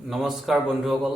নমস্কাৰ বন্ধুসকল,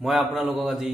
মই আপোনালোকক আজি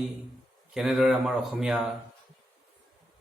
কেনেদৰে আমাৰ অসমীয়া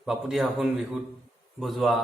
বাপুতি সাহোন বিহুত বজোৱা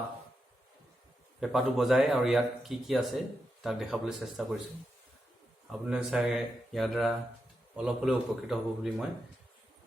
পেঁপাটো বজায় আৰু ইয়াত কি কি আছে তাক দেখাবলৈ চেষ্টা কৰিছোঁ। আপোনালোকে চাগে ইয়াৰ দ্বাৰা অলপ হ'লেও উপকৃত হ'ব বুলি মই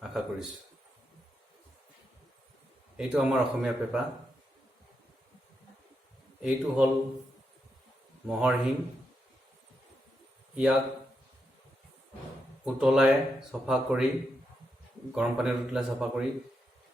আশা কৰিছোঁ। এইটো আমাৰ অসমীয়া পেঁপা, এইটো হ'ল মহৰ শিং। ইয়াক উতলাই চফা কৰি গৰম পানীত উতলাই চফা কৰি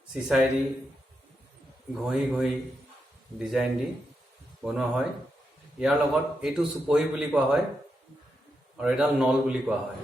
চিচাইদি ঘঁহি ঘঁহি ডিজাইন দি বনোৱা হয়। ইয়াৰ লগত এইটো চুপহি বুলি কোৱা হয় আৰু এডাল নল বুলি কোৱা হয়।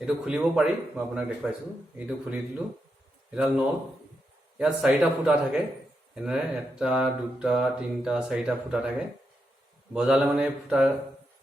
এইটো খুলিব পাৰি, মই আপোনাক দেখুৱাইছোঁ। এইটো খুলি দিলোঁ, এডাল নল। ইয়াত 4টা ফুটা থাকে, এনেদৰে 1, 2, 3, 4টা ফুটা থাকে। বজালে মানে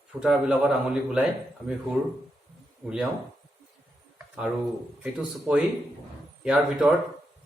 ফুটাবিলাকত আঙুলি বুলাই আমি সুৰ উলিয়াওঁ। আৰু এইটো চুপহি, ইয়াৰ ভিতৰত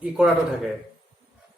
ইকৰাটো থাকে।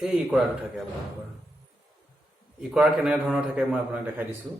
এই ইকৰাটো থাকে আপোনালোকৰ। ইকৰা কেনেধৰণৰ থাকে মই আপোনাক দেখাই দিছোঁ।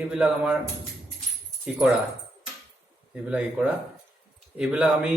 এইবিলাক আমাৰ ইকৰা, এইবিলাক আমি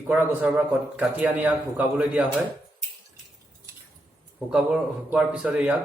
ইকৰা গছৰ পৰা কাটি আনি ইয়াক শুকাবলৈ দিয়া হয়। শুকোৱাৰ পিছতে ইয়াক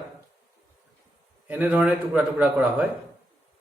এনেধৰণে টুকুৰা টুকুৰা কৰা হয়।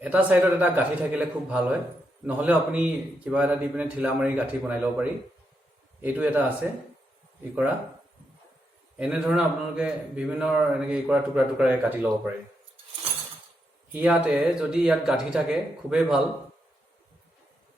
এটা চাইডত এটা গাঁঠি থাকিলে খুব ভাল হয়, নহ'লে আপুনি কিবা এটা দি পিনে ঢিলা মাৰি গাঁঠি বনাই ল'ব পাৰি। এইটো এটা আছে ইকৰা। এনেধৰণে আপোনালোকে বিভিন্ন এনেকৈ ইকৰা টুকুৰা টুকুৰাই কাটি ল'ব পাৰে। যদি ইয়াত গাঁঠি থাকে খুবেই ভাল।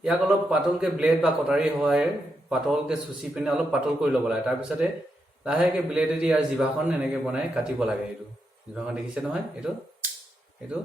ইয়াক অলপ পাতলকৈ ব্লেড বা কটাৰী সহায়েৰে পাতলকৈ চুচি পিনে অলপ পাতল কৰি ল'ব লাগে। তাৰপিছতে লাহেকৈ ব্লেডেদি ইয়াৰ জিভাখন এনেকৈ বনাই কাটিব লাগে। এইটো জিভাখন দেখিছে নহয়? এইটো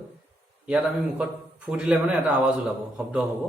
ইয়াত আমি মুখত ফু দিলে মানে এটা আৱাজ ওলাব, শব্দ হ'ব।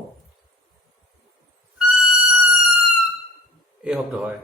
এই শব্দ হয়,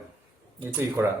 এইটো ইকৰা।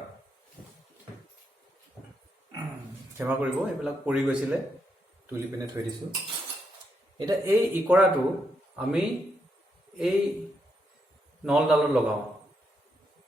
ক্ষমা কৰিব, এইবিলাক পৰি গৈছিলে, তুলি পিনে থৈ দিছোঁ। এতিয়া এই ইকৰাটো আমি এই নলডালত লগাওঁ।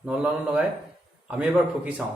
নলডালত লগাই আমি এবাৰ ফুকি চাওঁ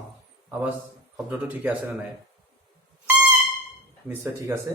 শব্দটো ঠিকে আছেনে নাই। নিশ্চয় ঠিক আছে।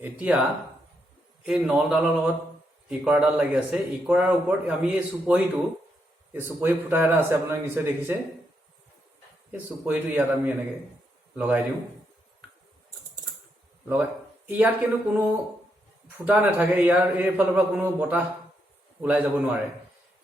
এতিয়া এই নলডালৰ লগত ইকৰাডাল লাগি আছে। ইকৰাৰ ওপৰত আমি এই চুপহি ফুটা এটা আছে, আপোনালোকে নিশ্চয় দেখিছে। এই চুপহিটো ইয়াত আমি এনেকৈ লগাই দিওঁ। ইয়াত কিন্তু কোনো ফুটা নাথাকে, ইয়াৰ এইফালৰ পৰা কোনো বতাহ ওলাই যাব নোৱাৰে।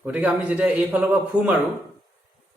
গতিকে আমি যেতিয়া এইফালৰ পৰা ফু মাৰোঁ,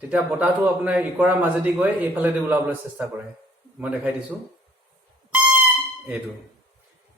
তেতিয়া বতাহটো আপোনাৰ ইকৰাৰ মাজেদি গৈ এইফালেদি ওলাবলৈ চেষ্টা কৰে। মই দেখাই দিছোঁ এইটো।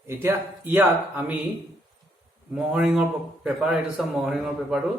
এতিয়া ইয়াক আমি মহৰশিঙৰ পেপাৰ, এইটো চব মহৰশিঙৰ পেপাৰটো।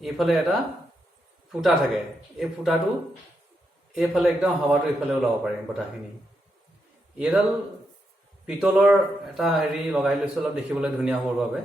এইফালে এটা ফুটা থাকে, এই ফুটাটো এইফালে একদম হাৱাটো এইফালে ওলাব পাৰে বতাহখিনি। এইডাল পিতলৰ এটা লগাই লৈছোঁ, অলপ দেখিবলৈ ধুনীয়া হ'বৰ বাবে।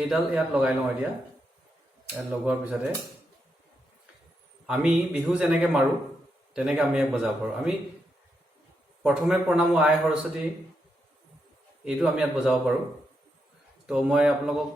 এইডাল ইয়াত লগাই লওঁ। এতিয়া ইয়াত লগোৱাৰ পিছতে আমি বিহু যেনেকৈ মাৰোঁ তেনেকৈ আমি ইয়াক বজাব পাৰোঁ। আমি প্ৰথমে প্ৰণামো আই সৰস্বতী, এইটো আমি ইয়াত বজাব পাৰোঁ। তো মই আপোনালোকক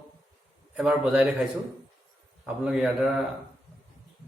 এবাৰ বজাই দেখাইছোঁ। আপোনালোকে ইয়াৰ দ্বাৰা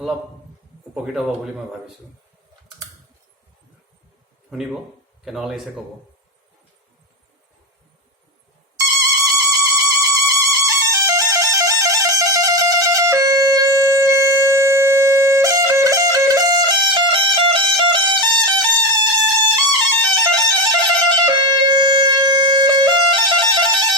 অলপ উপকৃত হ'ব বুলি মই ভাবিছোঁ। শুনিব, কেনেকুৱা লাগিছে ক'ব।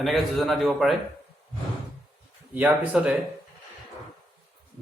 এনেকৈ যোজনা দিব পাৰে। ইয়াৰ পিছতে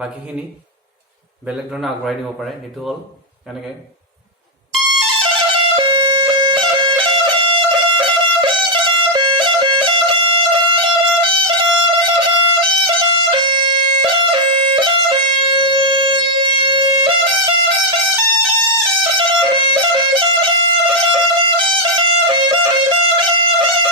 বাকীখিনি বেলেগ ধৰণে আগবঢ়াই দিব পাৰে। সেইটো হ'ল এনেকৈ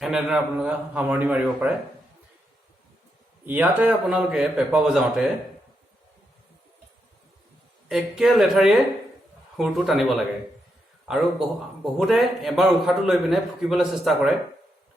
এনেদৰে আপোনালোকে সামৰণি মাৰিব পাৰে। ইয়াতে আপোনালোকে পেঁপা বজাওঁতে একে লেঠাৰিয়ে সুৰটো টানিব লাগে আৰু বহুতে এবাৰ উশাহটো লৈ পিনে ফুকিবলৈ চেষ্টা কৰে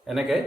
এনেকে,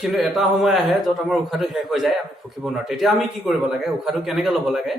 কিন্তু এটা সময় আহে য'ত আমাৰ উশাহটো শেষ হৈ যায়, আমি ফুকিব নোৱাৰোঁ। তেতিয়া আমি কি কৰিব লাগে, উশাহটো কেনেকৈ ল'ব লাগে,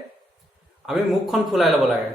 আমি মুখখন ফুলাই ল'ব লাগে।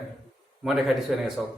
মই দেখাই দিছোঁ এনেকৈ চাওক।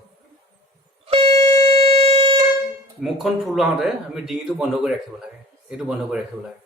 মুখখন ফুলাওঁতে আমি ডিঙিটো বন্ধ কৰি ৰাখিব লাগে, এইটো বন্ধ কৰি ৰাখিব লাগে।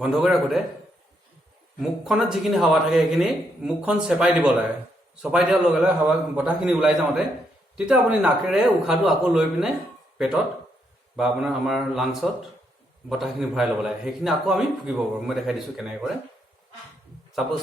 বন্ধ কৰি ৰাখোঁতে মুখখনত যিখিনি হাৱা থাকে সেইখিনি মুখখন চেপাই দিব লাগে। চপাই দিয়াৰ লগে লগে হাৱা বতাহখিনি ওলাই যাওঁতে তেতিয়া আপুনি নাকেৰে উশাহটো আকৌ লৈ পিনে পেটত বা আমাৰ লাংছত বতাহখিনি ভৰাই ল'ব লাগে। সেইখিনি আকৌ আমি ফুকিব পাৰোঁ। মই দেখাই দিছোঁ কেনেকৈ কৰে। ছাপ'জ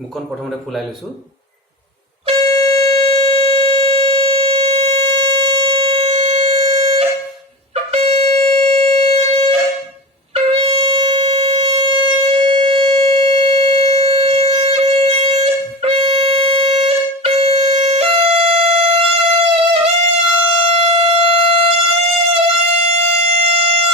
মুখখন প্ৰথমতে ফুলাই লৈছোঁ,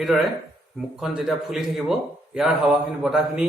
এইদৰে মুখখন যেতিয়া ফুলি থাকিব, ইয়াৰ হাৱাখিনি বতাহখিনি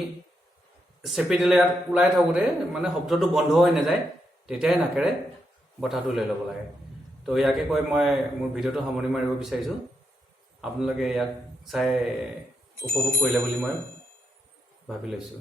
চেপি দিলে ইয়াত ওলাই থাকোঁতে মানে শব্দটো বন্ধ হৈ নাযায়, তেতিয়াই নাকেৰে বতাহটো লৈ ল'ব লাগে। তো ইয়াকে কৈ মই মোৰ ভিডিঅ'টো সামৰণি মাৰিব বিচাৰিছোঁ। আপোনালোকে ইয়াক চাই উপভোগ কৰিলে বুলি মই ভাবি লৈছোঁ।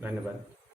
ধন্যবাদ।